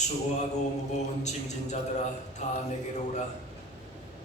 수고하고 무거운 짐진 자들아 다 내게로 오라.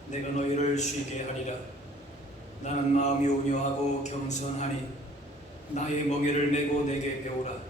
내가 너희를 쉬게 하리라. 나는 마음이 온유하고 겸손하니 나의 멍에를 메고 내게 배우라.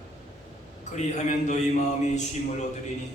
그리하면 너희 마음이 쉼을 얻으리니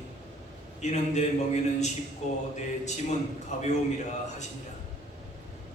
이는 내 멍에는 쉽고 내 짐은 가벼움이라 하시니라.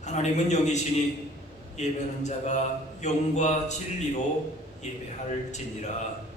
하나님은 영이시니 예배하는 자가 영과 진리로 예배할지니라.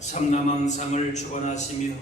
삼라망상을 주관하시며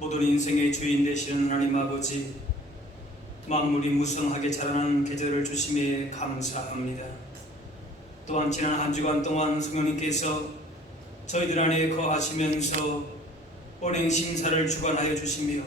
모든 인생의 주인 되시는 하나님 아버지, 만물이 무성하게 자라나는 계절을 주심에 감사합니다. 또한 지난 한 주간 동안 성령님께서 저희들 안에 거하시면서 언행 심사를 주관하여 주시며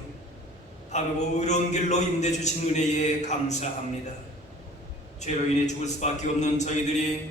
바르고 의로운 길로 인도해 주신 은혜에 감사합니다. 죄로 인해 죽을 수밖에 없는 저희들이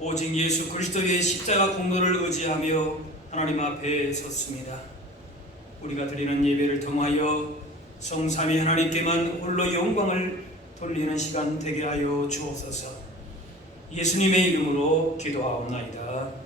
오직 예수 그리스도의 십자가 공로를 의지하며 하나님 앞에 섰습니다. 우리가 드리는 예배를 통하여 성삼위 하나님께만 홀로 영광을 돌리는 시간 되게 하여 주옵소서. 예수님의 이름으로 기도하옵나이다.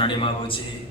하나님 아버지,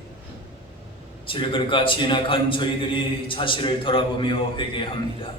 질글같이 연약한 저희들이 자신을 돌아보며 회개합니다.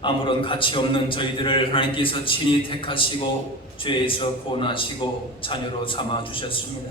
아무런 가치 없는 저희들을 하나님께서 친히 택하시고 죄에서 구원하시고 자녀로 삼아주셨습니다.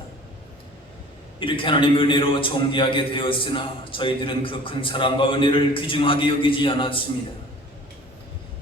이렇게 하나님의 은혜로 존귀하게 되었으나 저희들은 그 큰 사랑과 은혜를 귀중하게 여기지 않았습니다.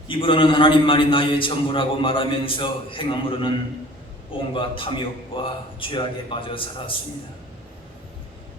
입으로는 하나님만이 나의 전부라고 말하면서 행함으로는 온갖 탐욕과 죄악에 빠져 살았습니다.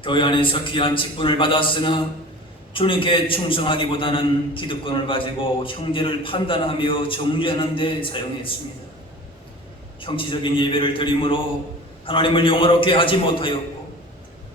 교회 안에서 귀한 직분을 받았으나 주님께 충성하기보다는 기득권을 가지고 형제를 판단하며 정죄하는 데 사용했습니다. 형식적인 예배를 드림으로 하나님을 영화롭게 하지 못하였고,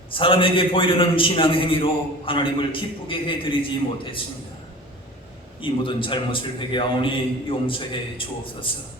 사람에게 보이려는 신앙 행위로 하나님을 기쁘게 해드리지 못했습니다. 이 모든 잘못을 회개하오니 용서해 주옵소서.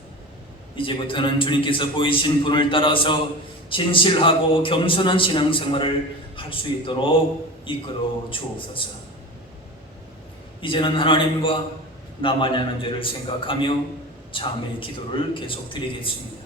이제부터는 주님께서 보이신 분을 따라서 진실하고 겸손한 신앙생활을 할 수 있도록 이끌어 주옵소서. 이제는 하나님과 나만이 하는 죄를 생각하며 자매의 기도를 계속 드리겠습니다.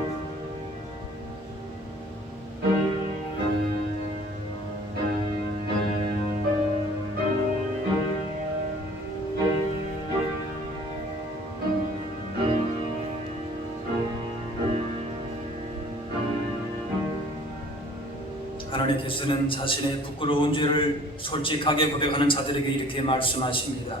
하나님께서는 자신의 부끄러운 죄를 솔직하게 고백하는 자들에게 이렇게 말씀하십니다.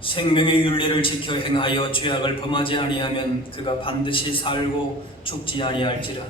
생명의 윤리를 지켜 행하여 죄악을 범하지 아니하면 그가 반드시 살고 죽지 아니할지라.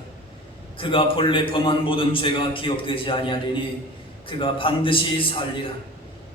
그가 본래 범한 모든 죄가 기억되지 아니하리니 그가 반드시 살리라.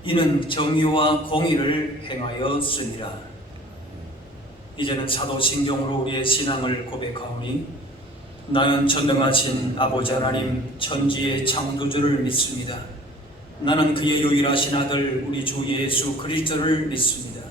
이는 정의와 공의를 행하였으니라. 이제는 사도신경으로 우리의 신앙을 고백하오니 나는 전능하신 아버지 하나님 천지의 창조주를 믿습니다. 나는 그의 유일하신 아들 우리 주 예수 그리스도를 믿습니다.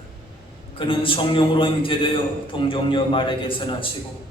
그는 성령으로 잉태되어 동정녀 마리아에게서 나시고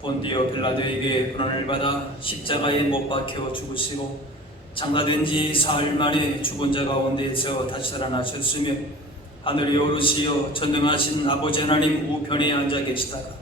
본디오 빌라도에게 고난을 받아 십자가에 못 박혀 죽으시고 장가된 지 사흘 만에 죽은 자 가운데에서 다시 살아나셨으며 하늘에 오르시어 전능하신 아버지 하나님 우편에 앉아 계시다가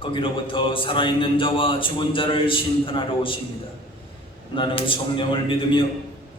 거기로부터 살아있는 자와 죽은 자를 심판하러 오십니다. 나는 성령을 믿으며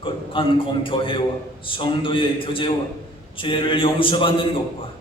거룩한 공교회와 성도의 교제와 죄를 용서받는 것과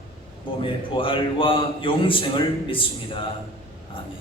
몸의 부활과 영생을 믿습니다. 아멘.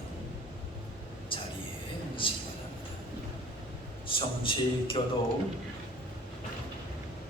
자리에 앉으시기 바랍니다. 성시교독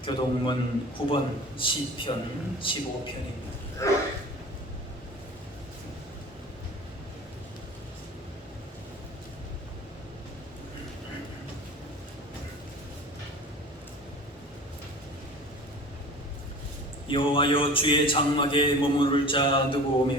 교독문 9번 시편 15편입니다. 여호와여 주의 장막에 머무를 자 누구오며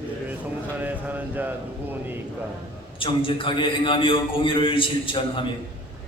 주의 성산에 사는 자 누구오니이까. 정직하게 행하며 공의를 실천하며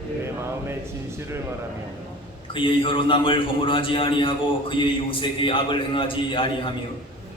그의 마음의 진실을 말하며 그의 혀로 남을 허물하지 아니하고 그의 이웃에게 악을 행하지 아니하며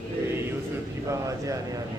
그의 이웃을 비방하지 아니하며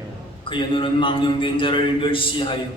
그의 눈은 망령된 자를 멸시하여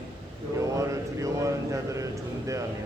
여호와를 두려워하는 자들을 존대하며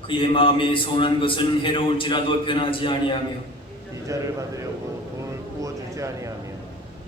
그의 마음이 선한 것은 해로울지라도 변하지 아니하며 이자를 받으려고 돈을 구워주지 아니하며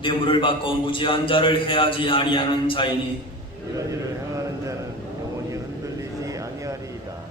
뇌물을 받고 무지한 자를 해하지 아니하는 자이니 이런 일을 행하는 자는 영원히 흔들리지 아니하리이다.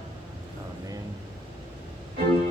아멘.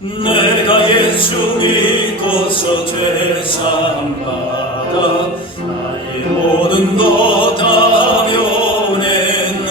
내가 예수 믿고서 죄사함 받아 나의 모든 것 다 면했네.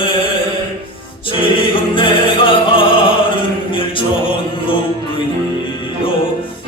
지금 내가 가는 길 천국이요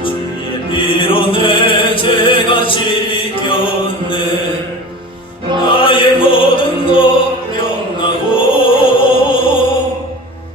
주의 피로 내 죄가 씻겼네. 나의 모든 것 병나고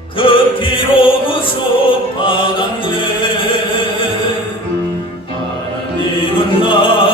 그 피로 구속받았네. 하나님은 나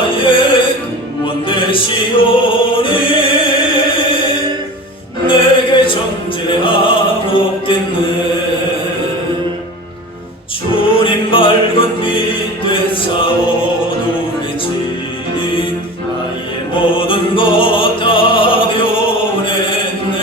내게 정죄함 없겠네. 주님 밝은 빛에 싸워둠이 지닌 나의 모든 것 다 변했네.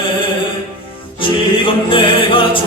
지금 내가 주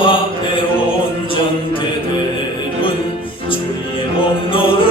앞에 온전케 되면 주의 목노를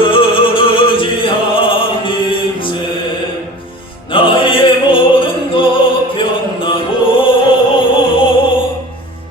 의지함일세. 나의 모든 것 변나고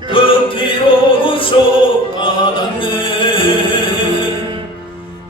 그 피로 구속받았네.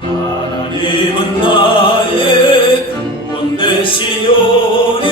하나님은 나의 구원 되시오니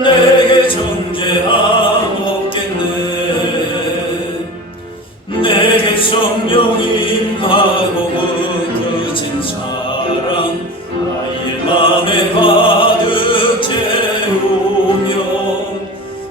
내게 정죄함 없겠네. 내게 성령 임하고 그진 사랑 나의 맘에 가득 채우며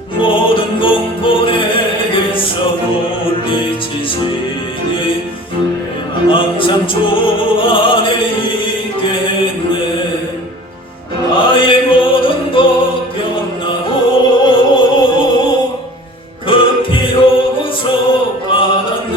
모든 공포 내게서 물리치시니 내 맘 항상 주 안에 있겠네. 나의 모든 것 변나고 그 피로 구속받았네.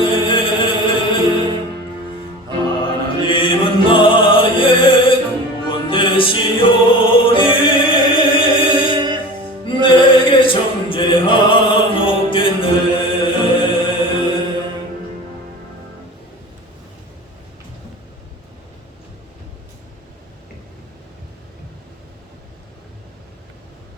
하나님은 나의 구원 되시오니 내게 정죄함 없겠네.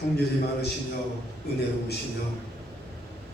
긍휼이 많으시며 은혜로우시며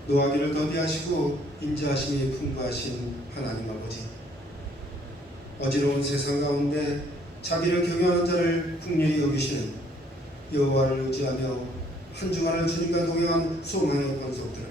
노하기를 더디하시고 인자하심이 풍부하신 하나님 아버지, 어지러운 세상 가운데 자기를 경외하는 자를 긍휼히 여기시는 여호와를 의지하며 한 주간을 주님과 동행한 소망의 권속들을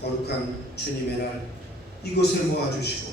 거룩한 주님의 날 이곳에 모아주시고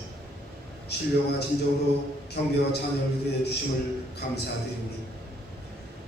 신령과 진정으로 경배와 찬양을 드려 주심을 감사드리오니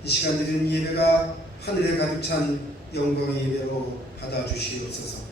이 시간 드리는 예배가 하늘에 가득 찬 영광의 예배로 받아주시옵소서.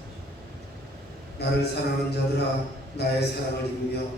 나를 사랑하는 자들아 나의 사랑을 입으며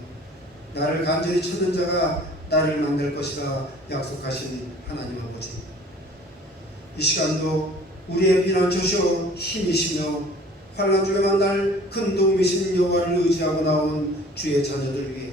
나를 간절히 찾는 자가 나를 만날 것이라 약속하신 하나님 아버지, 이 시간도 우리의 피난처시오 힘이시며 환난 중에 만날 큰 도움이신 여호와를 의지하고 나온 주의 자녀들 위해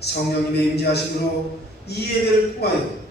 성령님의 임재하심으로 이 예배를 통하여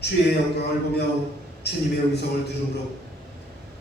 주의 영광을 보며 주님의 음성을 들음으로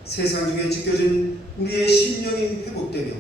세상 중에 찢겨진 우리의 심령이 회복되며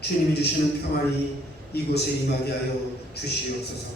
주님이 주시는 평안이 이곳에 임하게 하여 주시옵소서.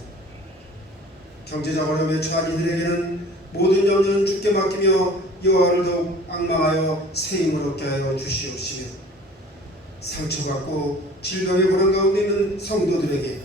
경제적 어려움에 처한 이들에게는 모든 염려는 주께 맡기며 여호와를 더욱 앙망하여 새 힘을 얻게 하여 주시옵시며 상처받고 질병의 고난 가운데 있는 성도들에게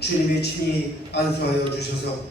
주님의 친히 안수하여 주셔서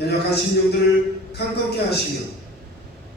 연약한 심령들을 강건케 하시며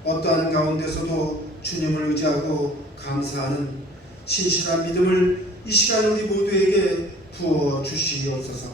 어떠한 가운데서도 주님을 의지하고 감사하는 신실한 믿음을 이 시간 우리 모두에게 부어 주시옵소서.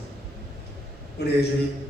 은혜의 주님,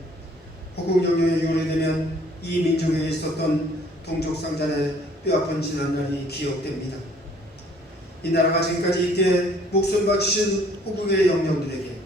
호국영령의 6월이 되면 이 민족에 있었던 동족상잔의 뼈아픈 지난날이 기억됩니다. 이 나라가 지금까지 있게 목숨 바치신 호국의 영령들에게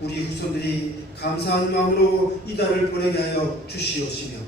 우리 후손들이 감사한 마음으로 이 달을 보내게 하여 주시옵시며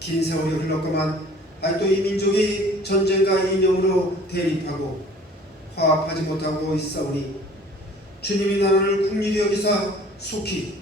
긴 세월이 흘렀건만 아직도 이 민족이 전쟁과 이념으로 대립하고 화합하지 못하고 있사오니 주님이 나라를 긍휼히 여기사 속히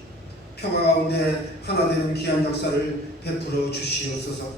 평화 가운데 하나 되는 귀한 역사를 베풀어 주시옵소서.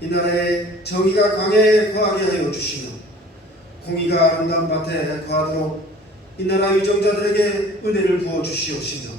이 나라에 정의가 강에 거하게 하여 주시며 공의가 아름다운 밭에 거하도록 이 나라 위정자들에게 은혜를 부어 주시옵시며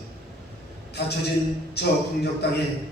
닫혀진 저 북녘 땅에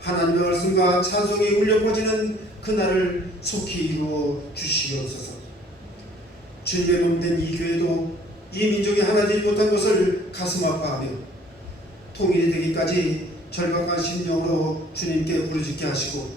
하나님의 말씀과 찬송이 울려 퍼지는 그날을 속히 이루어 주시옵소서. 주님의 몸된 이 교회도 이 민족이 하나 되지 못한 것을 가슴 아파하며 통일이 되기까지 절박한 심령으로 주님께 부르짖게 하시고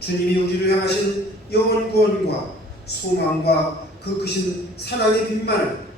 주님이 우리를 향하신 영원 구원과 소망과 그 크신 사랑의 빛만을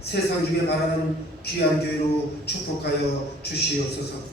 세상 중에 바라는 귀한 교회로 축복하여 주시옵소서.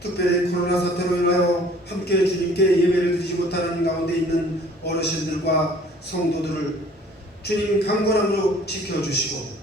특별히 코로나 사태로 인하여 함께 주님께 예배를 드리지 못하는 가운데 있는 어르신들과 성도들을 주님 강건함으로 지켜주시고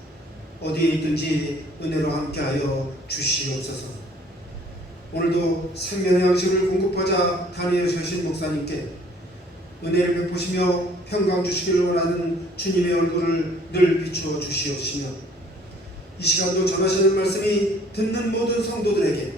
어디에 있든지 은혜로 함께하여 주시옵소서. 오늘도 생명의 양식을 공급하자 단위에 서신 목사님께 은혜를 베푸시며 평강 주시기를 원하는 주님의 얼굴을 늘 비추어 주시옵시며 이 시간도 전하시는 말씀이 듣는 모든 성도들에게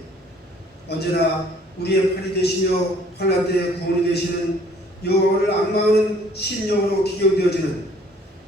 언제나 우리의 팔이 되시며 환난 때의 구원이 되시는 여호와를 앙망하는 신령으로 기경되어지는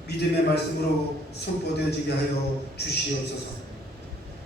믿음의 말씀으로 선포되어지게 하여 주시옵소서.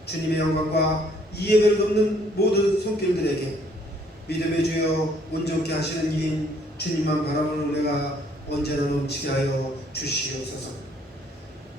주님의 영광과 이 예배를 돕는 모든 손길들에게 믿음의 주여 온전케 하시는 이인 주님만 바라보는 은혜가 언제나 넘치게 하여 주시옵소서.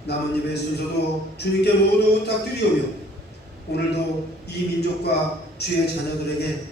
남은 예배 순서도 주님께 모두 부탁드리오며 오늘도 이 민족과 주의 자녀들에게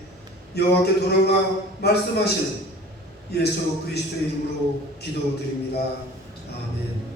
여호와께 돌아오라 말씀하시는 예수 그리스도의 이름으로 기도드립니다. 아멘.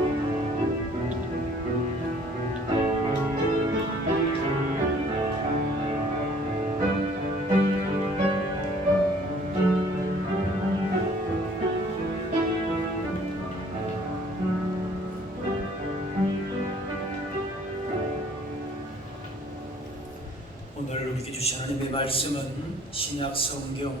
오늘 우리에게 주신 하나님의 말씀은 신약 성경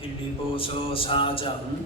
빌립보서 4장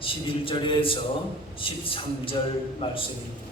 11절에서 13절 말씀입니다.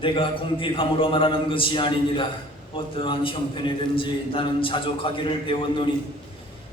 내가 궁핍함으로 말하는 것이 아니니라. 어떠한 형편이든지 나는 자족하기를 배웠노니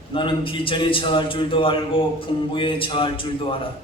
나는 비천에 처할 줄도 알고 풍부에 처할 줄도 알아.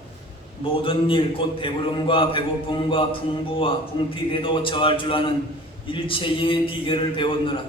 모든 일 곧 배부름과 배고픔과 풍부와 궁핍에도 처할 줄 아는 일체의 비결을 배웠노라.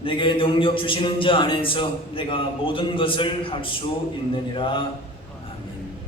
내게 능력 주시는 자 안에서 내가 모든 것을 할 수 있느니라. 아멘.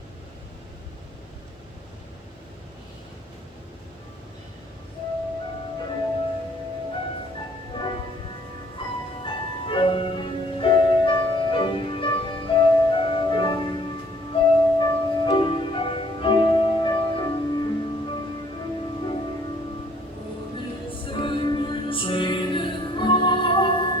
주는 것 같아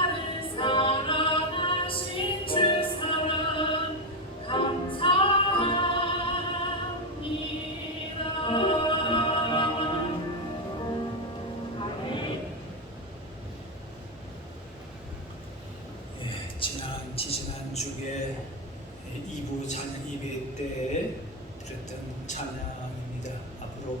찬양입니다. 앞으로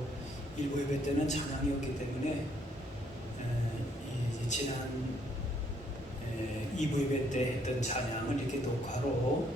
일부 예배 때는 찬양이었기 때문에 이제 지난 2부 예배 때 했던 찬양을 이렇게 녹화로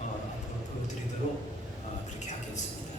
앞으로 보여드리도록 그렇게 하겠습니다.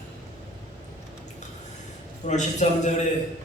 오늘 13절에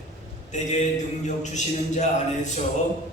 내게 능력 주시는 자 안에서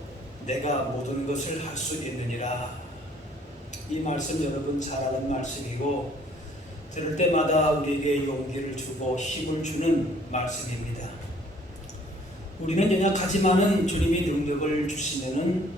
내가 모든 것을 할 수 있느니라. 이 말씀 여러분 잘 아는 말씀이고 들을 때마다 우리에게 용기를 주고 힘을 주는 말씀입니다. 우리는 연약하지만은 주님이 능력을 주시면은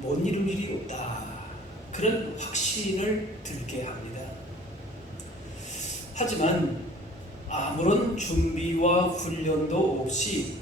못 이룰 일이 없다. 그런 확신을 들게 합니다. 하지만 아무런 준비와 훈련도 없이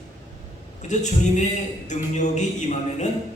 그저 주님의 능력이 임하면은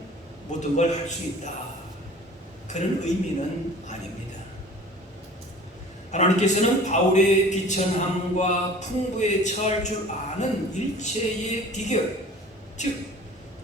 모든 걸 할 수 있다. 그런 의미는 아닙니다. 하나님께서는 바울의 비천함과 풍부에 처할 줄 아는 일체의 비결, 즉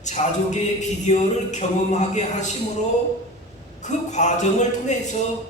자족의 비결을 경험하게 하심으로 그 과정을 통해서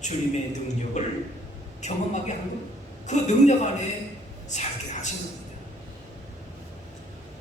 주님의 능력을 경험하게 한 것, 그 능력 안에 살게 하신 겁니다.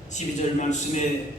12절 말씀에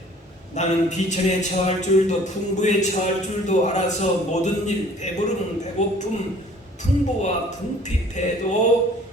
나는 비천에 처할 줄도 풍부에 처할 줄도 알아서 모든 일, 배부름, 배고픔, 풍부와 궁핍해도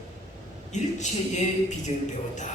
일체의 비결을 배웠다.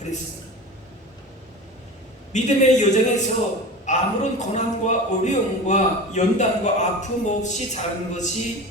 그랬습니다. 믿음의 여정에서 아무런 고난과 어려움과 연단과 아픔 없이 사는 것이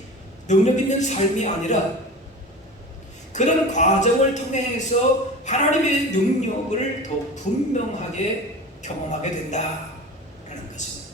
능력 있는 삶이 아니라 그런 과정을 통해서 하나님의 능력을 더 분명하게 경험하게 된다라는 것입니다.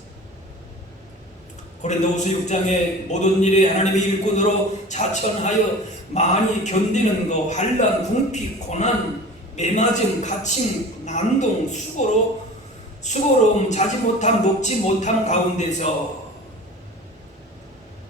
고린도후서 6장에 모든 일에 하나님의 일꾼으로 자천하여 많이 견디는 것, 환난, 궁핍, 고난, 매맞음, 갇힘, 난동, 수고로움, 자지 못함, 먹지 못함 가운데서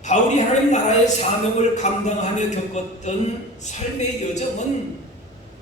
바울이 하나님 나라의 사명을 감당하며 겪었던 삶의 여정은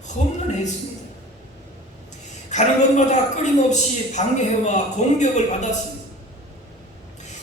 험난했습니다. 가는 곳마다 끊임없이 방해와 공격을 받았습니다.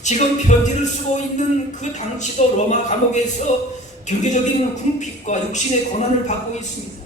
지금 편지를 쓰고 있는 그 당시도 로마 감옥에서 경제적인 궁핍과 육신의 고난을 받고 있습니다.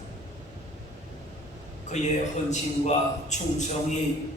그의 헌신과 충성이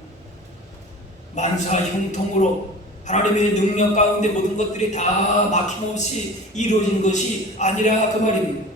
만사 형통으로 하나님의 능력 가운데 모든 것들이 다 막힘없이 이루어진 것이 아니라 그 말입니다.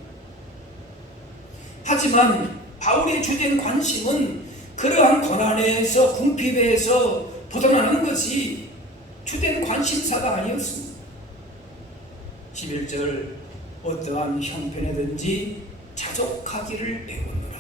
하지만 바울의 주된 관심은 그러한 고난에서 궁핍에서 벗어나는 것이 주된 관심사가 아니었습니다. 11절 어떠한 형편이든지 자족하기를 배우노라.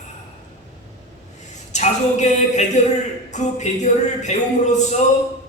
자족의 그 배결을 배움으로써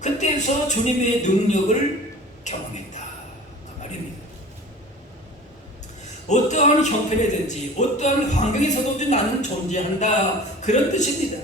그때서 주님의 능력을 경험했다. 그 말입니다. 어떠한 형편이든지 어떠한 환경에서도 나는 존재한다. 그런 뜻입니다.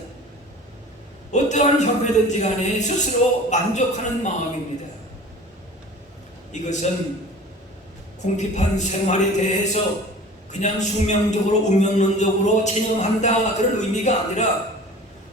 어떠한 형편이든지 간에 스스로 만족하는 마음입니다. 이것은 궁핍한 생활에 대해서 그냥 숙명적으로 운명론적으로 체념한다 그런 의미가 아니라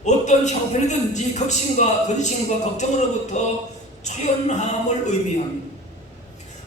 어떤 형편이든지 걱심과 근심과 걱정으로부터 초연함을 의미합니다.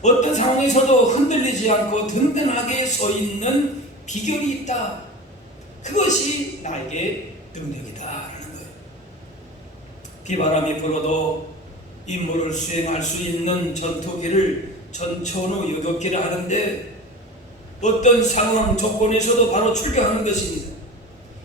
어떤 상황에서도 흔들리지 않고 든든하게 서 있는 비결이 있다. 그것이 나에게 능력이다라는 거예요. 비바람이 불어도 임무를 수행할 수 있는 전투기를 전천후 여객기를 하는데 어떤 상황 조건에서도 바로 출격하는 것입니다.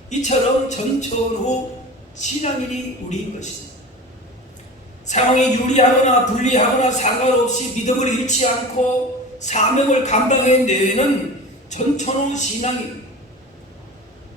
이처럼 전천후 신앙인이 우리인 것입니다. 상황이 유리하거나 불리하거나 상관없이 믿음을 잃지 않고 사명을 감당해내는 전천후 신앙이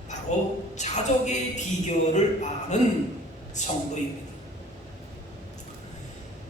바로 자족의 비결을 아는 성도입니다.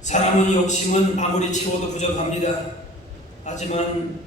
사람은 욕심은 아무리 채워도 부족합니다. 하지만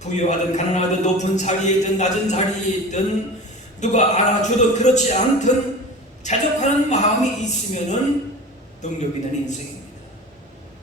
부유하든 가난하든 높은 자리에 있든 낮은 자리에 있든 누가 알아주든 그렇지 않든 자족하는 마음이 있으면은 능력 있는 인생입니다.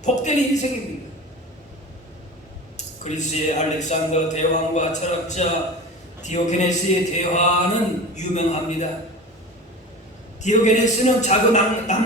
복된 인생입니다. 그리스의 알렉산더 대왕과 철학자 디오게네스의 대화는 유명합니다. 디오게네스는 작은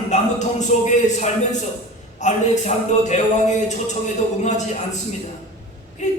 나무통 속에 살면서 알렉산더 대왕의 초청에도 응하지 않습니다.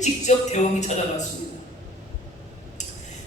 직접 대왕이 찾아갔습니다.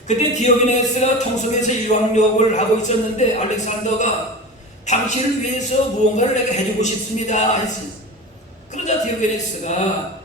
그때 디오게네스가 통속에서 일왕욕을 하고 있었는데 알렉산더가 당신을 위해서 무언가를 내가 해주고 싶습니다 했습니다. 그러자 디오게네스가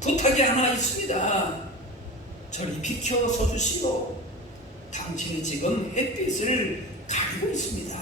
부탁이 하나 있습니다. 저리 비켜 서주시오. 당신이 지금 햇빛을 가리고 있습니다.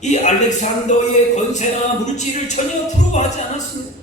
이 알렉산더의 권세나 물질을 전혀 부러워하지 않았습니다.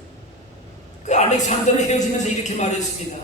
그 알렉산더는 헤어지면서 이렇게 말했습니다.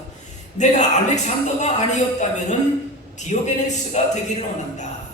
내가 알렉산더가 아니었다면 디오게네스가 되기를 원한다.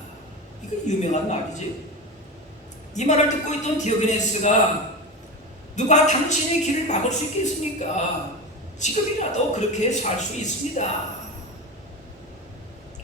이거 유명한 말이지. 이 말을 듣고 있던 디오게네스가 누가 당신의 길을 막을 수 있겠습니까? 지금이라도 그렇게 살 수 있습니다.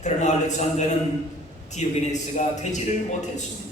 그러나 알렉산더는 디오게네스가 되지를 못했습니다.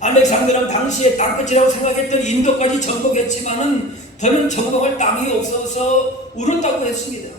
알렉산더는 당시에 땅끝이라고 생각했던 인도까지 정복했지만은 더는 정복할 땅이 없어서 울었다고 했습니다.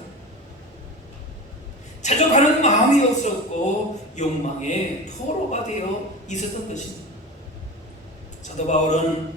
자족하는 마음이 없었고 욕망의 포로가 되어 있었던 것입니다. 사도 바울은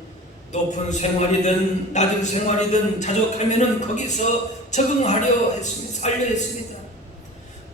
높은 생활이든 낮은 생활이든 자족하면은 거기서 적응하려 했습니다. 살려 했습니다.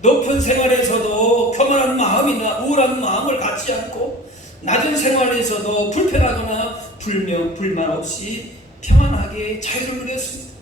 높은 생활에서도 교만한 마음이나 우울한 마음을 갖지 않고 낮은 생활에서도 불편하거나 불만 없이 평안하게 자유를 누렸습니다.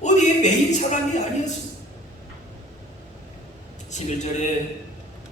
어디에 매인 사람이 아니었습니다. 11절에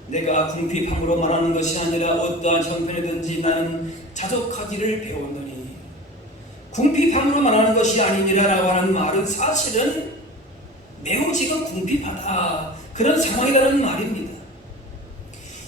내가 궁핍함으로 말하는 것이 아니라 어떠한 형편이든지 나는 자족하기를 배웠노니, 궁핍함으로 말하는 것이 아니니라라고 하는 말은 사실은 매우 지금 궁핍하다 그런 상황이라는 말입니다.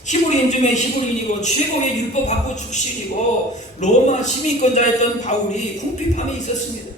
히브리인 중에 히브리인이고 최고의 율법학부 출신이고 로마 시민권자였던 바울이 궁핍함에 있었습니다.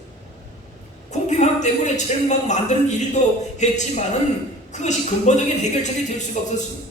궁핍함 때문에 절망 만드는 일도 했지만은 그것이 근본적인 해결책이 될 수가 없었습니다.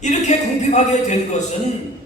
이렇게 궁핍하게 된 것은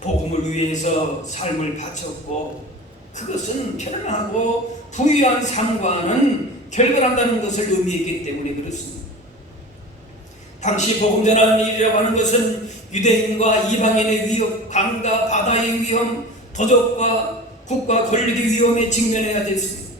복음을 위해서 삶을 바쳤고 그것은 편안하고 부유한 삶과는 결별한다는 것을 의미했기 때문에 그렇습니다. 당시 복음 전하는 일이라고 하는 것은 유대인과 이방인의 위협, 강과 바다의 위험, 도적과 국가 권력의 위험에 직면해야 됐습니다.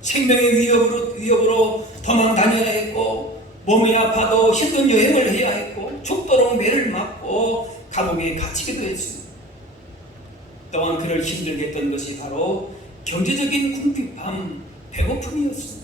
생명의 위협으로 도망 다녀야 했고 몸이 아파도 힘든 여행을 해야 했고 죽도록 매를 맞고 감옥에 갇히기도 했습니다. 또한 그를 힘들게 했던 것이 바로 경제적인 궁핍함, 배고픔이었습니다.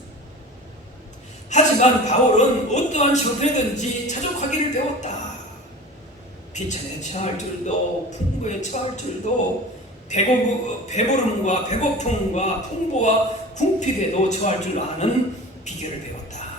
하지만 바울은 어떠한 형편이든지 자족하기를 배웠다. 비천에 처할 줄도 풍부에 처할 줄도 배부름과 배고픔과 풍부와 궁핍에도 처할 줄 아는 비결을 배웠다.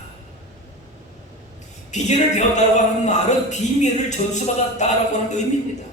비결을 배웠다고 하는 말은 비밀을 전수받았다라고 하는 의미입니다.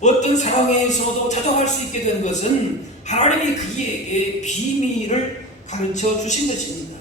어떤 상황에서도 자족할 수 있게 된 것은 하나님이 그에게 비밀을 가르쳐 주신 것입니다.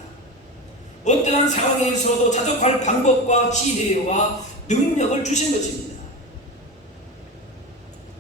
어떠한 상황에서도 자족할 방법과 지혜와 능력을 주신 것입니다.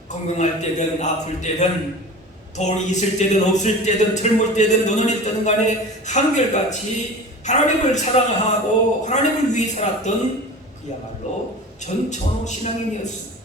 건강할 때든 아플 때든 돈이 있을 때든 없을 때든 젊을 때든 노년이 있든 간에 한결같이 하나님을 사랑하고 하나님을 위해 살았던 그야말로 전천후 신앙인이었습니다.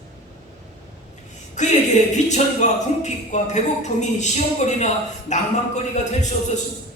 그에게 비천과 궁핍과 배고픔이 시험거리나 낭만거리가 될 수 없었습니다.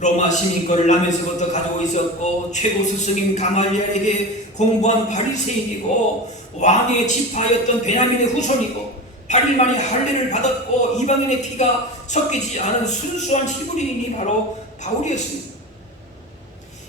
로마 시민권을 남에서부터 가지고 있었고 최고 스승인 가말리엘에게 공부한 바리새인이고 왕의 지파였던 베냐민의 후손이고 8일 만에 할례를 받았고 이방인의 피가 섞이지 않은 순수한 히브리인이 바로 바울이었습니다.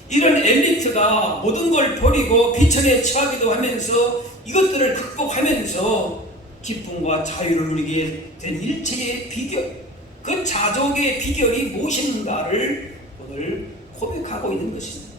이런 엘리트가 모든 걸 버리고 비천에 처하기도 하면서 이것들을 극복하면서 기쁨과 자유를 누리게 된 일체의 비결, 그 자족의 비결이 무엇인가를 오늘 고백하고 있는 것입니다.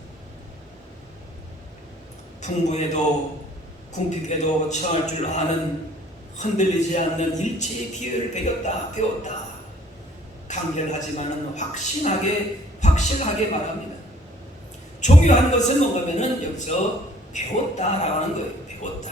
풍부해도 궁핍해도 처할 줄 아는 흔들리지 않는 일체의 비결을 배웠다. 간결하지만은 확실하게 말합니다. 중요한 것은 뭔가면은 여기서 배웠다라고 하는 거예요. 배웠다.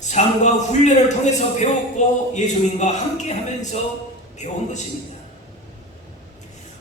삶과 훈련을 통해서 배웠고 예수님과 함께 하면서 배운 것입니다.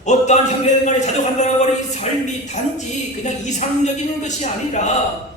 어떠한 형편만에 자족한다고 하는 이 삶이 단지 그냥 이상적인 것이 아니라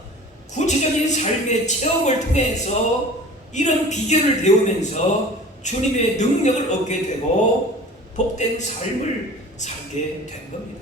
구체적인 삶의 체험을 통해서 이런 비결을 배우면서 주님의 능력을 얻게 되고 복된 삶을 살게 된 겁니다.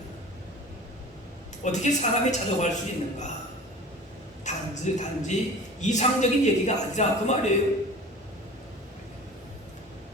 어떻게 사람이 자족할 수 있는가? 단지 이상적인 얘기가 아니라 그 말이에요.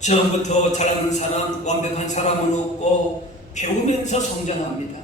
처음부터 잘하는 사람, 완벽한 사람은 없고 배우면서 성장합니다.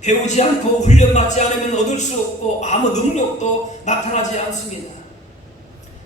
배우지 않고 훈련받지 않으면 얻을 수 없고 아무 능력도 나타나지 않습니다.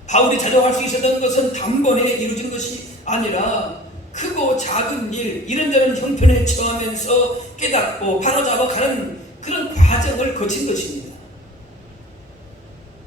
바울이 자족할 수 있었던 것은 단번에 이루어진 것이 아니라 크고 작은 일, 이런저런 형편에 처하면서 깨닫고 바로잡아가는 그런 과정을 거친 것입니다.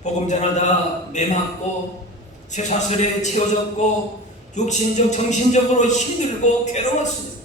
복음 전하다 매맞고 쇠사슬에 채워졌고 육신적, 정신적으로 힘들고 괴로웠습니다.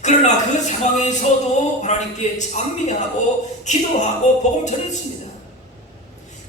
그러나 그 상황에서도 하나님께 찬미하고 기도하고 복음 전했습니다.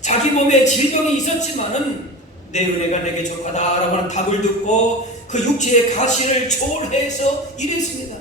자기 몸에 질병이 있었지만은 내 은혜가 내게 족하다라고 하는 답을 듣고 그 육체의 가시를 초월해서 일했습니다.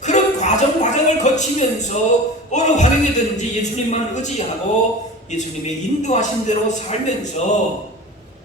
그런 과정을 거치면서 어느 환경이든지 예수님만 의지하고 예수님의 인도하신 대로 살면서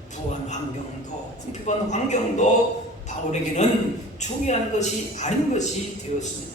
부한 환경도 궁핍한 환경도 바울에게는 중요한 것이 아닌 것이 되었습니다.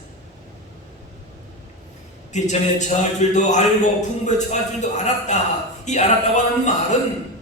비천에 처할 줄도 알고 풍부에 처할 줄도 알았다. 이 알았다고 하는 말은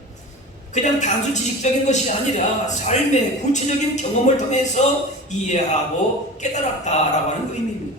그냥 단순 지식적인 것이 아니라 삶의 구체적인 경험을 통해서 이해하고 깨달았다라고 하는 의미입니다.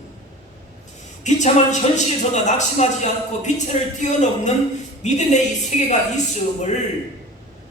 비참한 현실에서도 낙심하지 않고 비천을 뛰어넘는 믿음의 이 세계가 있음을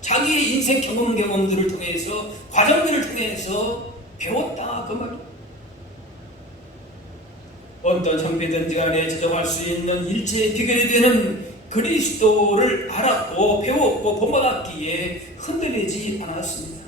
자기의 인생 경험들을 통해서 과정들을 통해서 배웠다 그 말이에요. 어떤 형편이든지 간에 저정할 수 있는 일체의 비결이 되는 그리스도를 알았고 배웠고 본받았기에 흔들리지 않았습니다.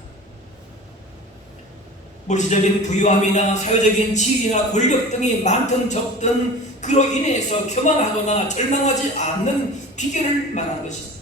물질적인 부유함이나 사회적인 지위나 권력 등이 많든 적든 그로 인해서 교만하거나 절망하지 않는 비결을 말한 것입니다.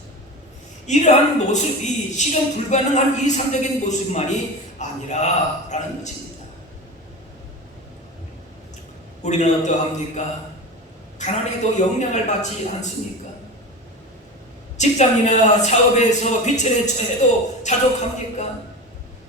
이러한 모습이 실현 불가능한 이상적인 모습만이 아니라 라는 것입니다. 우리는 어떠합니까? 가난해도 영향을 받지 않습니까? 직장이나 사업에서 비천에 처해도 자족합니까?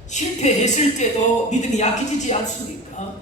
실패했을 때도 믿음이 약해지지 않습니까?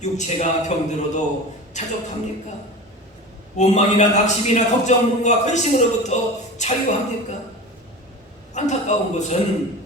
육체가 병들어도 자족합니까? 원망이나 낙심이나 걱정과 근심으로부터 자유합니까? 안타까운 것은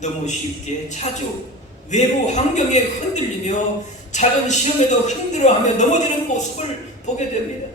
너무 쉽게 자주 외부 환경에 흔들리며 작은 시험에도 힘들어하며 넘어지는 모습을 보게 됩니다.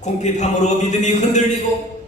궁핍함으로 믿음이 흔들리고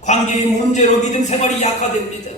관계의 문제로 믿음 생활이 약화됩니다.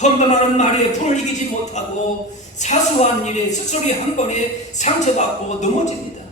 험담하는 말에 불을 이기지 못하고 사소한 일에 쓴소리 한 번에 상처받고 넘어집니다.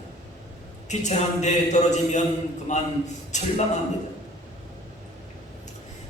비천한 데에 떨어지면 그만 절망합니다.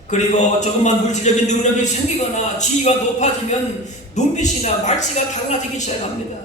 그리고 조금만 물질적인 능력이 생기거나 지위가 높아지면 눈빛이나 말치가 달라지기 시작합니다.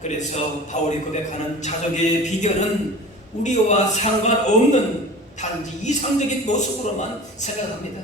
그래서 바울이 고백하는 자족의 비결은 우리와 상관없는 단지 이상적인 모습으로만 생각합니다.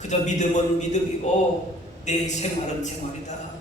그저 믿음은 믿음이고 내 생활은 생활이다.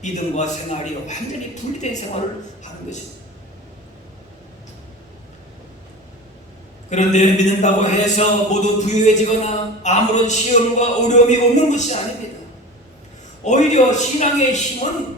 믿음과 생활이 완전히 분리된 생활을 하는 것입니다. 그런데 믿는다고 해서 모두 부유해지거나 아무런 시험과 어려움이 없는 것이 아닙니다. 오히려 신앙의 힘은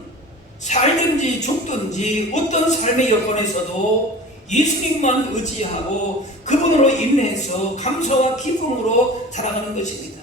살든지 죽든지 어떤 삶의 여건에서도 예수님만 의지하고 그분으로 인해서 감사와 기쁨으로 살아가는 것입니다.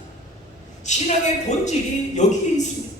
신앙의 본질이 여기에 있습니다.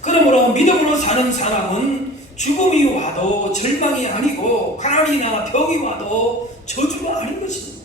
그러므로 믿음으로 사는 사람은 죽음이 와도 절망이 아니고 가난이나 병이 와도 저주가 아닌 것입니다.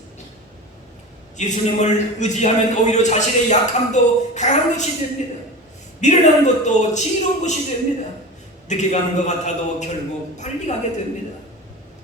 예수님을 의지하면 오히려 자신의 약함도 강한 것이 됩니다. 미련한 것도 지혜로운 것이 됩니다. 늦게 가는 것 같아도 결국 빨리 가게 됩니다.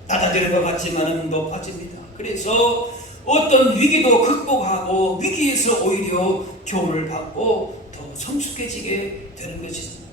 낮아지는 것 같지만 높아집니다. 그래서 어떤 위기도 극복하고 위기에서 오히려 교훈을 받고 더 성숙해지게 되는 것입니다.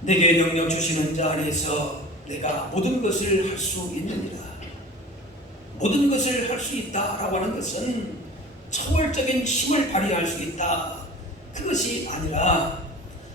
내게 능력 주시는 자 안에서 내가 모든 것을 할 수 있느니라. 모든 것을 할 수 있다라고 하는 것은 초월적인 힘을 발휘할 수 있다. 그것이 아니라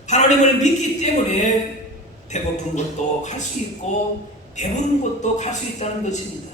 하나님을 믿기 때문에 배고픈 것도 할 수 있고 배부른 것도 할 수 있다는 것입니다.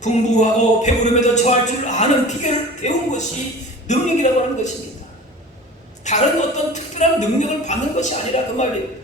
풍부하고 배부름에도 처할 줄 아는 비결을 배운 것이 능력이라고 하는 것입니다. 다른 어떤 특별한 능력을 받는 것이 아니라 그 말이에요.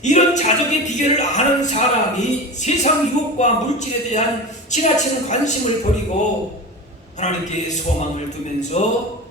이런 자족의 비결을 아는 사람이 세상 유혹과 물질에 대한 지나치는 관심을 버리고 하나님께 소망을 두면서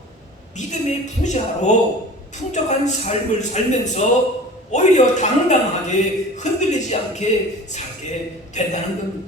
믿음의 부자로 풍족한 삶을 살면서 오히려 당당하게 흔들리지 않게 살게 된다는 겁니다.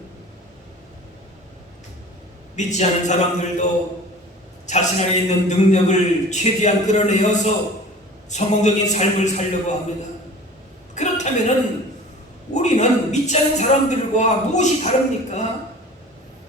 믿지 않은 사람들도 자신 안에 있는 능력을 최대한 끌어내어서 성공적인 삶을 살려고 합니다. 그렇다면 우리는 믿지 않은 사람들과 무엇이 다릅니까?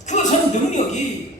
그것은 능력이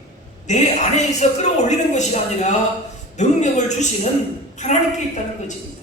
내 안에서 끌어올리는 것이 아니라 능력을 주시는 하나님께 있다는 것입니다.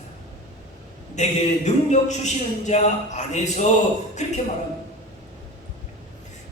내게 능력 주시는 자 안에서 그렇게 말합니다.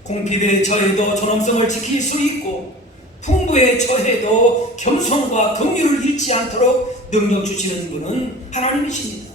공핍에 처해도 존엄성을 지킬 수 있고 풍부에 처해도 겸손과 긍휼을 잃지 않도록 능력 주시는 분은 하나님이십니다.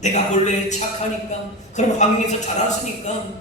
내가 원래 착하니까 그런 환경에서 자랐으니까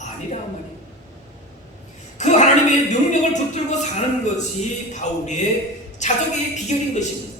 아니라 말이에요. 그 하나님의 능력을 붙들고 사는 것이 바울의 자족의 비결인 것입니다.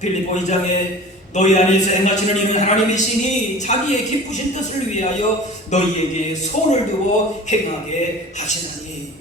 빌립보 2장에 너희 안에서 행하시는 이는 하나님이시니 자기의 기쁘신 뜻을 위하여 너희에게 손을 두고 행하게 하시나니.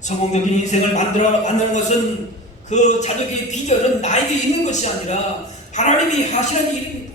성공적인 인생을 만드는 것은 그 자족의 비결은 나에게 있는 것이 아니라 하나님이 하시는 일입니다.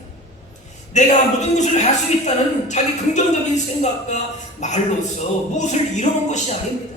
내가 모든 것을 할 수 있다는 자기 긍정적인 생각과 말로서 무엇을 이루는 것이 아닙니다.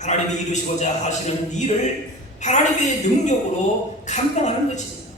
하나님이 이루시고자 하시는 일을 하나님의 능력으로 감당하는 것입니다.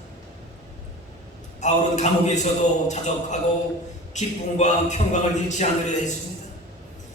바울은 감옥에서도 자족하고 기쁨과 평강을 잃지 않으려 했습니다.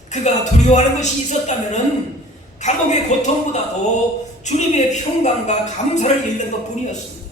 그가 두려워하는 것이 있었다면 감옥의 고통보다도 주님의 평강과 감사를 잃는 것뿐이었습니다.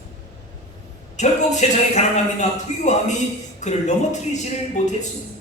결국 세상의 가난함이나 부유함이 그를 넘어뜨리지를 못했습니다.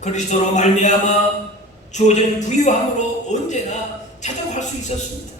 그리스도로 말미암아 주어진 부유함으로 언제나 자족할 수 있었습니다.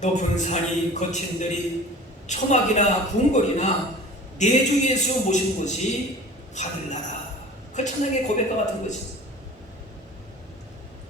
높은 산이 거친 들이 초막이나 궁궐이나 내 주 예수 모신 것이 하늘나라, 그 찬양의 고백과 같은 것입니다.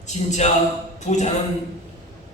진짜 부자는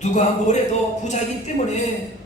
누가 뭐래도 부자이기 때문에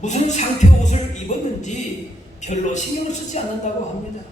무슨 상표 옷을 입었는지 별로 신경을 쓰지 않는다고 합니다.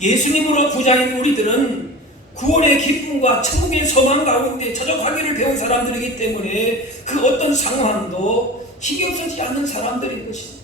예수님으로 부자인 우리들은 구원의 기쁨과 천국의 소망 가운데 자족하기를 배운 사람들이기 때문에 그 어떤 상황도 신경 쓰지 않는 사람들인 것입니다.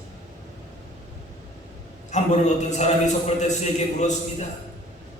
한 번은 어떤 사람이 소크라테스에게 물었습니다.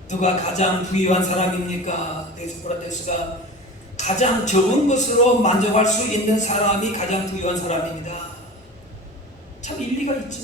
누가 가장 부유한 사람입니까? 소크라테스가 가장 적은 것으로 만족할 수 있는 사람이 가장 부유한 사람입니다. 참 일리가 있죠.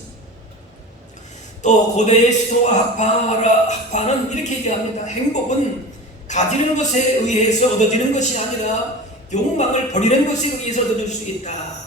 또 고대의 스토아 학파는 이렇게 얘기합니다. 행복은 가지는 것에 의해서 얻어지는 것이 아니라 욕망을 버리는 것에 의해서 얻어질 수 있다.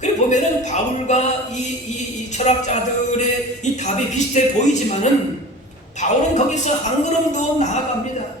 그리고 보면은 바울과 이 철학자들의 이 답이 비슷해 보이지만은 바울은 거기서 한 걸음 더 나아갑니다.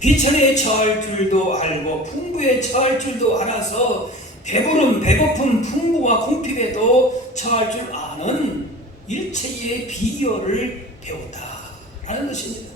비천에 처할 줄도 알고 풍부에 처할 줄도 알아서 배부름, 배고픔, 풍부와 궁핍에도 처할 줄 아는 일체의 비결을 배웠다라는 것입니다.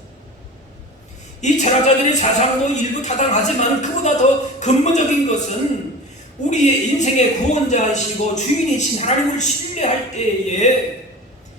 이 철학자들의 사상도 일부 타당하지만 그보다 더 근본적인 것은 우리의 인생의 구원자이시고 주인이신 하나님을 신뢰할 때에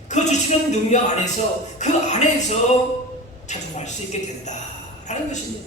그 주시는 능력 안에서 그 안에서 자족할 수 있게 된다라는 것입니다.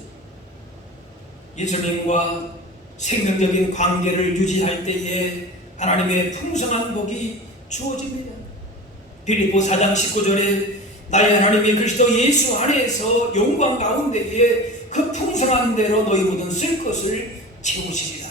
예수님과 생명적인 관계를 유지할 때에 하나님의 풍성한 복이 주어집니다. 빌립보 4장 19절에 나의 하나님의 그리스도 예수 안에서 영광 가운데에 그 풍성한 대로 너희 모든 쓸 것을 채우시리라.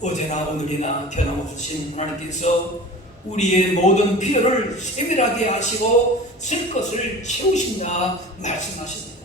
어제나 오늘이나 변함없으신 하나님께서 우리의 모든 필요를 세밀하게 하시고 쓸 것을 채우신다 말씀하십니다.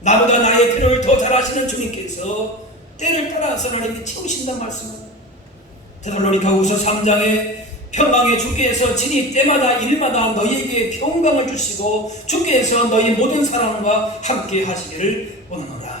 나보다 나의 필요를 더 잘 아시는 주님께서 때를 따라서 하나님이 채우신다 말씀합니다. 데살로니가후서 3장에 평강의 주께서 친히 때마다 일마다 너희에게 평강을 주시고 주께서 너희 모든 사랑과 함께 하시기를 원하노라.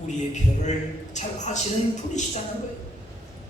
우리의 필요를 잘 아시는 분이시다는 거예요.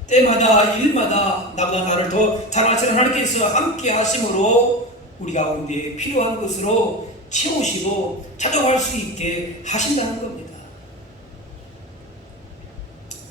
때마다 일마다 나보다 나를 더 잘 아시는 하나님께서 함께 하심으로 우리 가운데 필요한 것으로 채우시고 자족할 수 있게 하신다는 겁니다.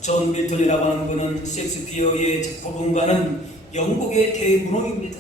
존 밀턴이라고 하는 분은 셰익스피어의 작품가는 영국의 대문호입니다.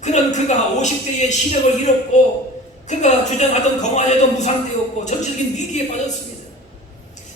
그는 그가 50대에 시력을 잃었고 그가 주장하던 공화제도 무산되었고 전체적인 위기에 빠졌습니다.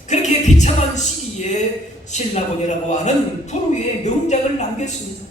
그렇게 비참한 시기에 신라본이라고 하는 불후의 명작을 남겼습니다.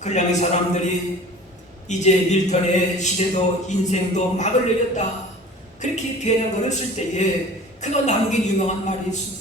그를 향해 사람들이 이제 밀턴의 시대도 인생도 막을 내렸다 그렇게 비아냥거렸을 때에 그가 남긴 유명한 말이 있습니다.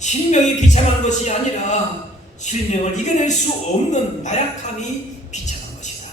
실명이 비참한 것이 아니라 실명을 이겨낼 수 없는 나약함이 비참한 것이다.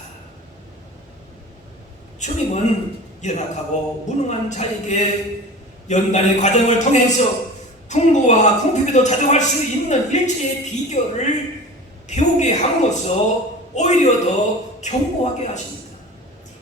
주님은 연약하고 무능한 자에게 연단의 과정을 통해서 풍부와 궁핍에도 자족할 수 있는 일체의 비결을 배우게 함으로써 오히려 더 견고하게 하십니다.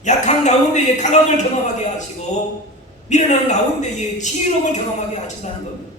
약한 가운데에 강함을 경험하게 하시고 미련한 가운데에 지혜로움을 경험하게 하신다는 겁니다.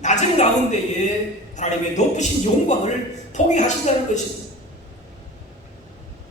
낮은 가운데에 하나님의 높으신 영광을 보게 하신다는 것입니다.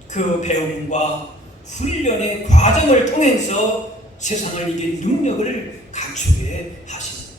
그 배움과 훈련의 과정을 통해서 세상을 이길 능력을 갖추게 하십니다.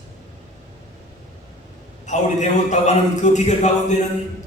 바울이 배웠다고 하는 그 비결 가운데는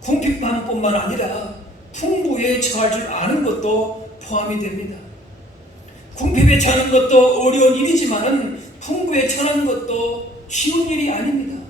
궁핍함뿐만 아니라 풍부에 처할 줄 아는 것도 포함이 됩니다. 궁핍에 처하는 것도 어려운 일이지만 풍부에 처하는 것도 쉬운 일이 아닙니다.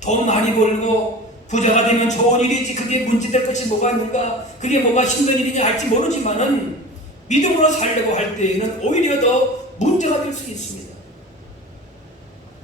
돈 많이 벌고 부자가 되면 좋은 일이지 그게 문제될 것이 뭐가 있는가, 그게 뭐가 힘든 일이냐 할지 모르지만은 믿음으로 살려고 할 때에는 오히려 더 문제가 될 수 있습니다.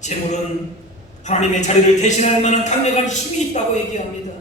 재물은 하나님의 자리를 대신할 만한 강력한 힘이 있다고 얘기합니다.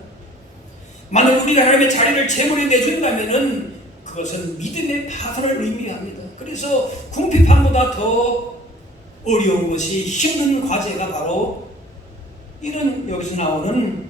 만약 우리가 하나님의 자리를 재물에 내준다면은 그것은 믿음의 파산을 의미합니다. 그래서 궁핍함보다 더 어려운 것이 힘든 과제가 바로 이런 여기서 나오는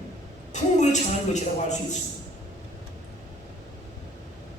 풍부에 처한 것이라고 할 수 있습니다.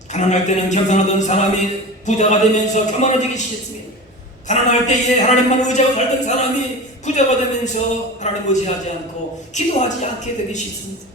가난할 때는 겸손하던 사람이 부자가 되면서 교만해지기 시작했습니다. 가난할 때에 하나님만 의지하고 살던 사람이 부자가 되면서 하나님 의지하지 않고 기도하지 않게 되기 쉽습니다.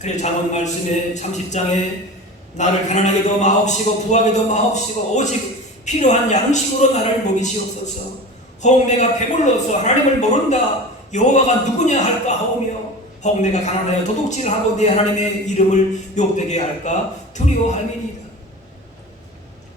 그래서 잠언 말씀에 30장에 나를 가난하게도 마옵시고 부하게도 마옵시고 오직 필요한 양식으로 나를 먹이시옵소서. 홍매가 배불러서 하나님을 모른다 여호와가 누구냐 할까 하오며 홍매가 가난하여 도둑질하고 내 하나님의 이름을 욕되게 할까 두려워함이니이다.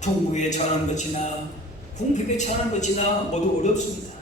풍부에 처하는 것이나 궁핍에 처하는 것이나 모두 어렵습니다.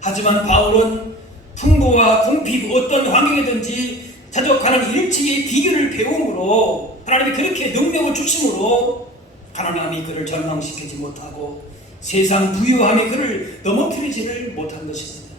하지만 바울은 풍부와 궁핍 어떤 환경이든지 자족하는 일체의 비결을 배움으로 하나님이 그렇게 능력을 주심으로 가난함이 그를 절망시키지 못하고 세상 부유함이 그를 넘어뜨리지를 못한 것입니다.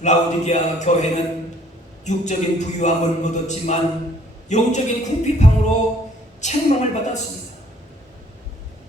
라오디게아 교회는 육적인 부유함을 얻었지만 영적인 궁핍함으로 책망을 받았습니다.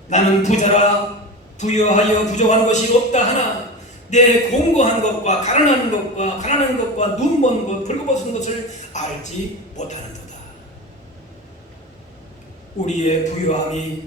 나는 부자라 부유하여 부족한 것이 없다 하나 내 공고한 것과 가난한 것과 눈먼 것, 벌거벗은 것을 알지 못하는도다. 우리의 부유함이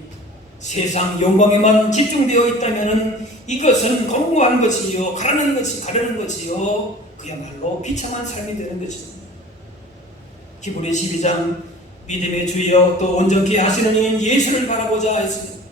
세상 영광에만 집중되어 있다면 이것은 공고한 것이요 가련한 것이요 그야말로 비참한 삶이 되는 것입니다. 히브리 12장 믿음의 주여 또 온전케 하시는 이는 예수를 바라보자 했습니다.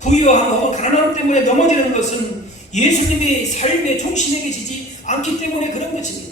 부유함하고 가난함 때문에 넘어지는 것은 예수님의 삶의 중심에 계시지 않기 때문에 그런 것입니다.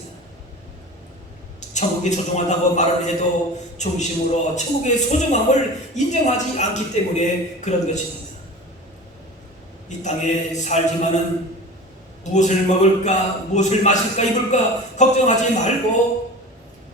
천국이 소중하다고 말을 해도 중심으로 천국의 소중함을 인정하지 않기 때문에 그런 것입니다. 이 땅에 살지만은 무엇을 먹을까, 무엇을 마실까, 입을까 걱정하지 말고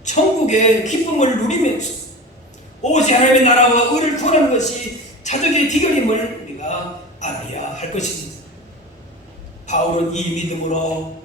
천국의 기쁨을 누리면서 오직 하나님의 나라와 의를 구하는 것이 자족의 비결임을 우리가 알아야 할 것입니다. 바울은 이 믿음으로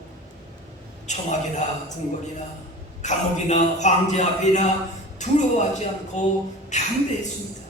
청악이나 궁궐이나 감옥이나 황제 앞이나 두려워하지 않고 담대했습니다.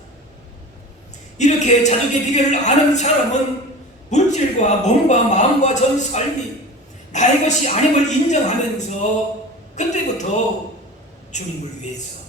이렇게 자족의 비결을 아는 사람은 물질과 몸과 마음과 전 삶이 나의 것이 아님을 인정하면서 그때부터 주님을 위해서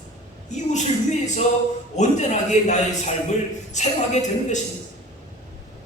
이웃을 위해서 온전하게 나의 삶을 사용하게 되는 것입니다.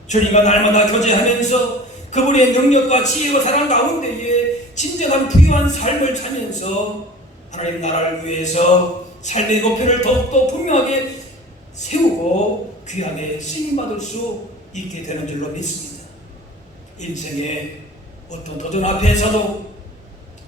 주님과 날마다 교제하면서 그분의 능력과 지혜와 사랑 가운데에 진정한 부유한 삶을 살면서 하나님 나라를 위해서 삶의 목표를 더욱더 분명하게 세우고 귀하게 쓰임받을 수 있게 되는 줄로 믿습니다. 인생의 어떤 도전 앞에서도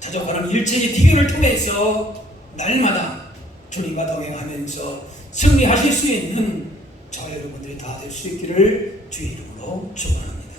자족하는 일체의 비결을 통해서 날마다 주님과 동행하면서 승리하실 수 있는 저와 여러분들이 다 될 수 있기를 주의 이름으로 축원합니다.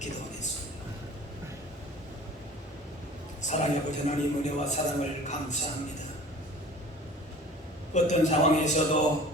기도하겠습니다. 사랑의 아버지 하나님, 은혜와 사랑을 감사합니다. 어떤 상황에서도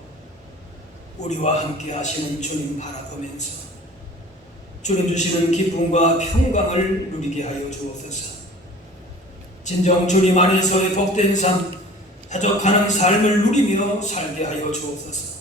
우리와 함께 하시는 주님 바라보면서 주님 주시는 기쁨과 평강을 누리게 하여 주옵소서. 진정 주님 안에서의 복된 삶, 자족하는 삶을 누리며 살게 하여 주옵소서.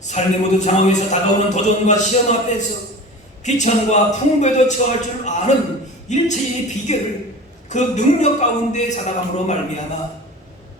삶의 모든 상황에서 다가오는 도전과 시험 앞에서 비천과 풍부에도 처할 줄 아는 일체의 비결을 그 능력 가운데 살아감으로 말미암아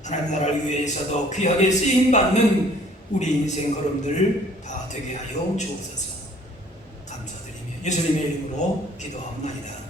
하나님 나라를 위해서도 귀하게 쓰임받는 우리 인생 걸음들 다 되게 하여 주옵소서. 감사드리며 예수님의 이름으로 기도합나이다.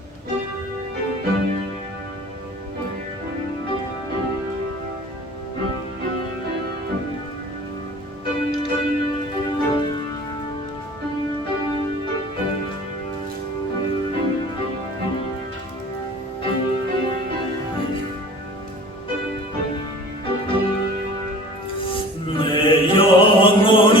내 영혼이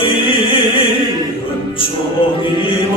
은총이며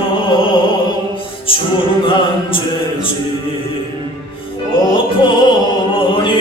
중한 죄질 없거니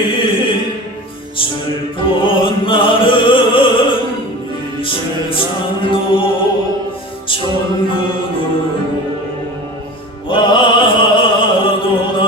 슬픈 말은 이 세상도 천국으로 와도다.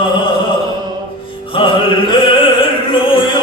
할렐루야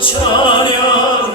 찬양하세.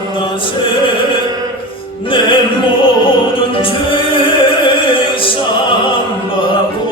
내 모든 죄 사함받고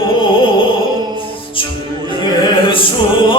주 예수와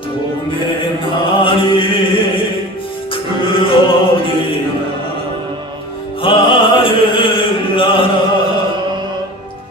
동행하니 그 어디나 하늘나라.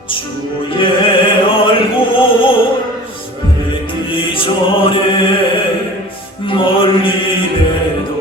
주의 얼굴 뵙기 전에 멀리 봬도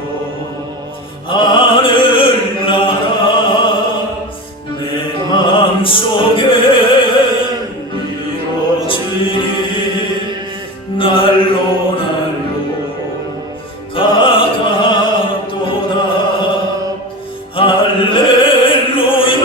하늘나라. 내 맘속에 이루어지니 날로 가깝도다. 할렐루야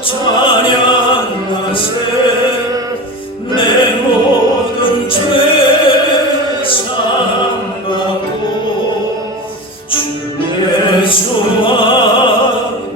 찬양하세. 내 모든 죄 사함받고 주 예수와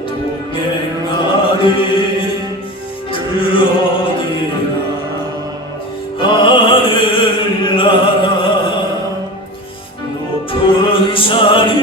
동행하니 그 어디나 하늘나라. 높은 산이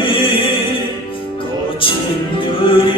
거친 들이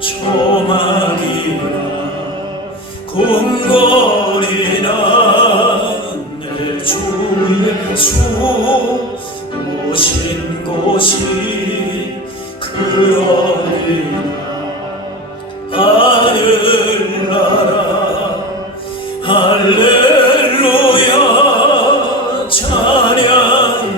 초막이나 궁궐이나 내 주 예수 모신 곳이 그 어디나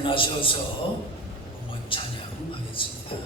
일어나셔서 어머니 찬양하겠습니다.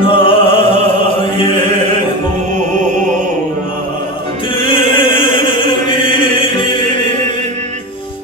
나의 보아들이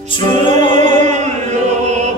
주여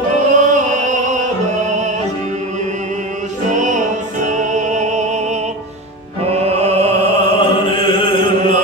받아주셔서 하늘 나라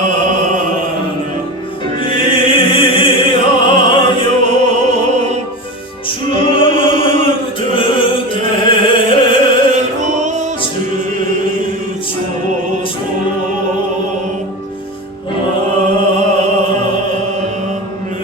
위하여 주 뜻대로 주소서. 아멘.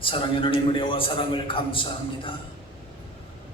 사랑의 하나님, 은혜와 사랑을 감사합니다.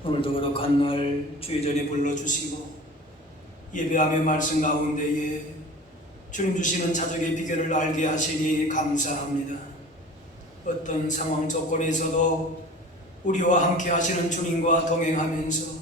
오늘도 거룩한 날 주의 전에 불러주시고 예배하며 말씀 가운데에 주님 주시는 자족의 비결을 알게 하시니 감사합니다. 어떤 상황 조건에서도 우리와 함께 하시는 주님과 동행하면서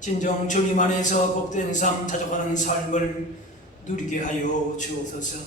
진정 주님 안에서 복된 삶, 자족하는 삶을 누리게 하여 주옵소서.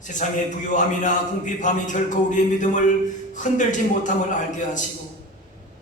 세상의 부요함이나 궁핍함이 결코 우리의 믿음을 흔들지 못함을 알게 하시고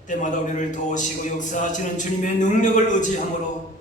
때마다 우리를 도우시고 역사하시는 주님의 능력을 의지함으로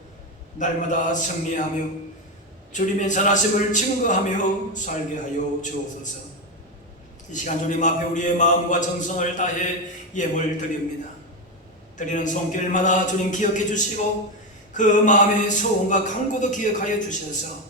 날마다 승리하며 주님의 선하심을 증거하며 살게 하여 주옵소서. 이 시간 주님 앞에 우리의 마음과 정성을 다해 예물 드립니다. 드리는 손길마다 주님 기억해 주시고 그 마음의 소원과 간구도 기억하여 주셔서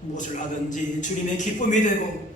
무엇을 하든지 주님의 기쁨이 되고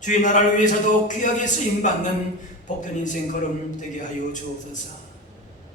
주의 나라를 위해서도 귀하게 쓰임받는 복된 인생 걸음 되게 하여 주옵소서.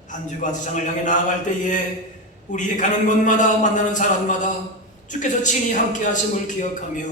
한 주간 세상을 향해 나아갈 때에 우리 가는 곳마다 만나는 사람마다 주께서 친히 함께 하심을 기억하며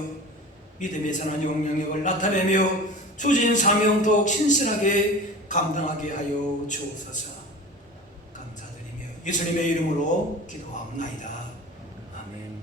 믿음의 선한 영향력을 나타내며 주신 사명 더욱 신실하게 감당하게 하여 주옵소서. 감사드리며 예수님의 이름으로 기도합나이다. 아멘.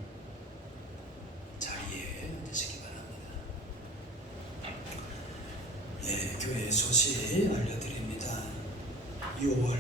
자리에 앉으시기 바랍니다. 교회 소식 알려드립니다. 6월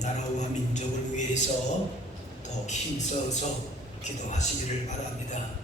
나라와 민족을 위해서 더 힘써서 기도하시기를 바랍니다.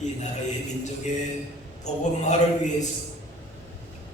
이 나라의 민족의 복음화를 위해서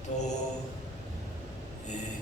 또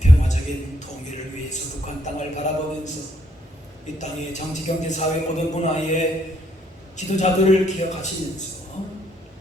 평화적인 통일을 위해서 북한 땅을 바라보면서 이 땅의 정치, 경제, 사회 모든 분야의 지도자들을 기억하시면서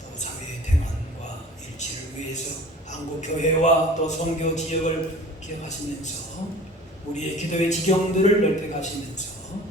또 사회의 평안과 일치를 위해서 한국 교회와 또 선교 지역을 기억하시면서 우리의 기도의 지경들을 넓혀가시면서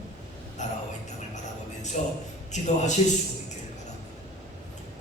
나라와 이 땅을 바라보면서 기도하실 수 있기를 바랍니다.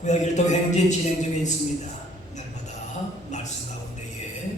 구약일도 행진 진행 중에 있습니다. 날마다 말씀 가운데에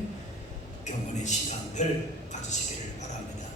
경건의 시간들 가지시기를 바랍니다.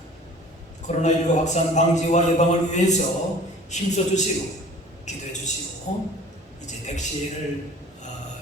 코로나19 확산 방지와 예방을 위해서 힘써 주시고 기도해 주시고 이제 백신을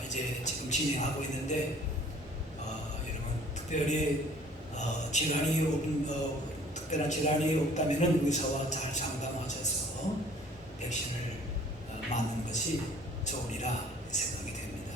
이제 지금 진행하고 있는데 여러분 특별히 특별한 질환이 없다면 의사와 잘 상담하셔서 백신을 맞는 것이 좋으리라 생각이 됩니다.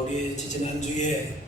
우리 지난주에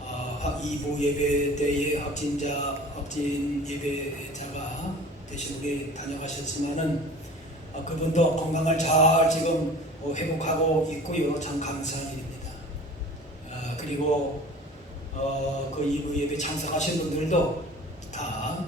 2부 예배 때에 확진 예배자가 대신 우리 다녀가셨지만은 그분도 건강을 잘 지금 회복하고 있고요. 참 감사한 일입니다. 그리고 그 2부 예배 참석하신 분들도 다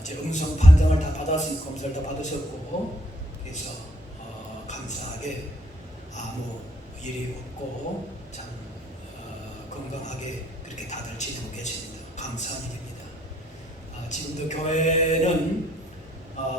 이제 음성 판정을 다 받았으니 검사를 다 받으셨고 그래서 감사하게 아무 일이 없고 참 건강하게 그렇게 다들 지내고 계십니다. 감사한 일입니다. 지금도 교회는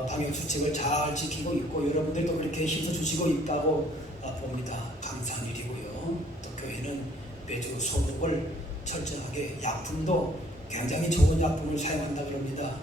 방역 수칙을 잘 지키고 있고 여러분들도 그렇게 힘써 주시고 있다고 봅니다. 감사한 일이고요. 또 교회는 매주 소독을 철저하게 약품도 굉장히 좋은 약품을 사용한다 그럽니다.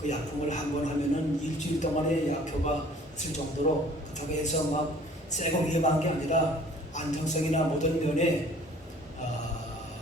그 약품을 한번 하면은 일주일 동안의 약효가 있을 정도로 그렇다고 해서 막 세고 위험한 게 아니라 안정성이나 모든 면에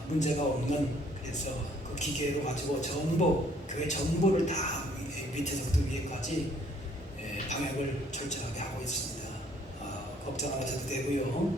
문제가 없는 그래서 그 기계로 가지고 전부 교회 전부를 다 밑에서부터 위에까지 방역을 철저하게 하고 있습니다. 걱정 안 하셔도 되고요.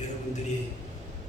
여러분들이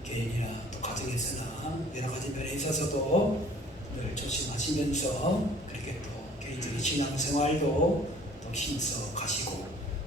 개인이나 또 가정에서나 여러 가지 면에 있어서도 늘 조심하시면서 그렇게 또 개인적인 신앙생활도 또 힘써 가시고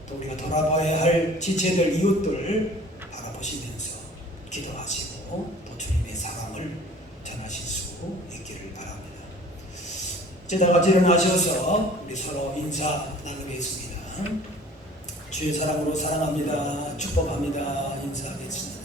또 우리가 돌아봐야 할 지체들 이웃들 바라보시면서 기도하시고 또 주님의 사랑을 전하실 수 있기를 바랍니다. 이제 다 같이 일어나셔서 우리 서로 인사 나누겠습니다. 주의 사랑으로 사랑합니다. 축복합니다. 인사하겠습니다.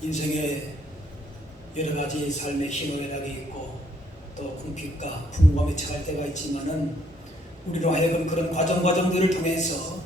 인생에 여러 가지 삶의 희노애락이 있고 또 궁핍과 풍부함에 처할 때가 있지만은 우리로 하여금 그런 과정들을 통해서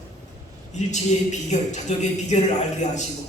일체의 비결, 자족의 비결을 알게 하시고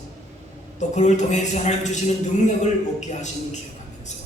또 그를 통해서 하나님 주시는 능력을 얻게 하심을 기억하면서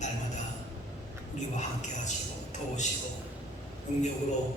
날마다 우리와 함께 하시고 도우시고 능력으로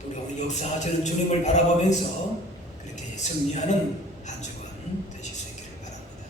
또 우리 오늘 역사하시는 주님을 바라보면서 그렇게 승리하는 한 주간 되실 수 있기를 바랍니다.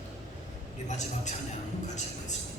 우리 마지막 찬양 같이 하겠습니다.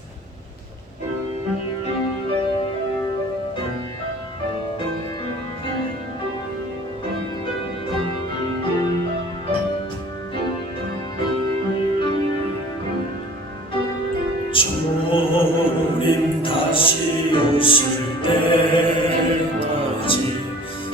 주님 다시 오실 때까지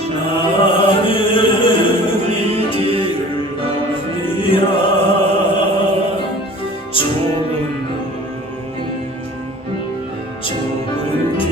나는 이 길을 가리라. 좁은 길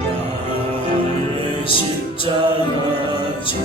나의 십자가 져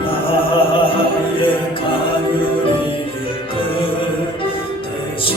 나의 가늘이 끝에서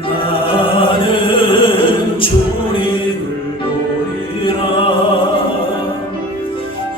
나는 주님을 보리라.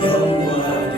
영광에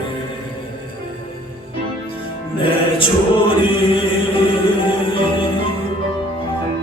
내 주님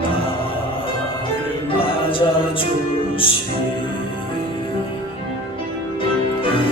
나를 맞아주시.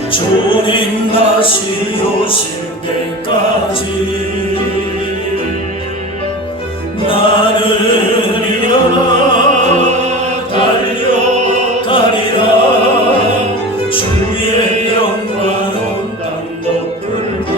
주님 다시 오실 때까지 나는 일어나 달려가리라. 주의 영광 온 땅 덮을 때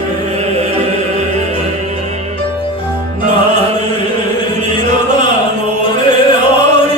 나는 일어나 노래하리.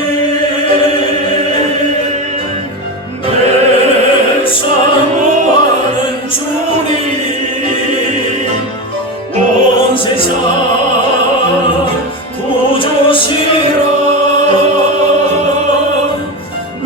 내 사모하는 주님 온 세상 구주시라.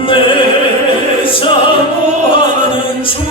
내 사모하는 주님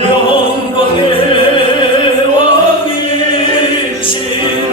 영광의 왕이시라.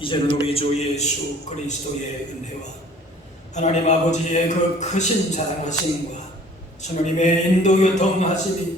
이제는 우리 주 예수 그리스도의 은혜와 하나님 아버지의 그 크신 사랑하심과 성령님의 인도 교통하심이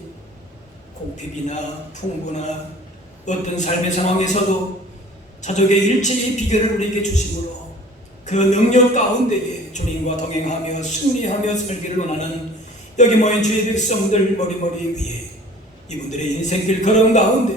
공핍이나 풍부나 어떤 삶의 상황에서도 자족의 일체의 비결을 우리에게 주심으로 그 능력 가운데에 주님과 동행하며 승리하며 살기를 원하는 여기 모인 주의 백성들 머리머리 위에 이분들의 인생길 걸음 가운데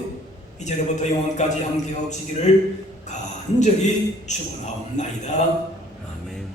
이제로부터 영원까지 함께 하시기를 간절히 축원하옵나이다. 아멘.